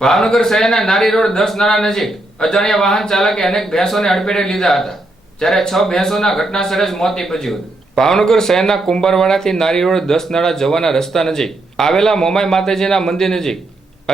ભાવનગર શહેરના નારી રોડ 10 નાળા નજીક અજાણ્યા વાહન ચાલકે અનેક ભેંસોને અડફેટે લીધા હતા, જ્યારે 6 ભેંસોના ઘટના સ્થળે જ મોત નીપજ્યું હતું. ભાવનગર શહેરના કુંભારવાડાથી નારી રોડ 10 નાળા જવાના રસ્તા નજીક આવેલા મોમાઈ માતાજીના મંદિર નજીક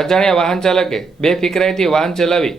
અજાણ્યા વાહન ચાલકે બેફિકરાઈથી વાહન ચલાવી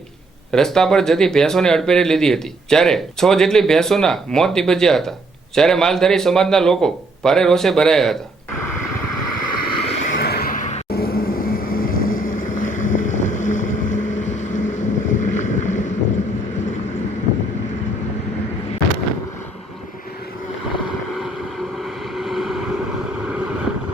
રસ્તા પર જતી ભેંસોને અડફેટે લીધી હતી, જ્યારે 6 જેટલી ભેંસોના મોત નીપજ્યા હતા, જ્યારે માલધારી સમાજના લોકો ભારે રોષે ભરાયા હતા.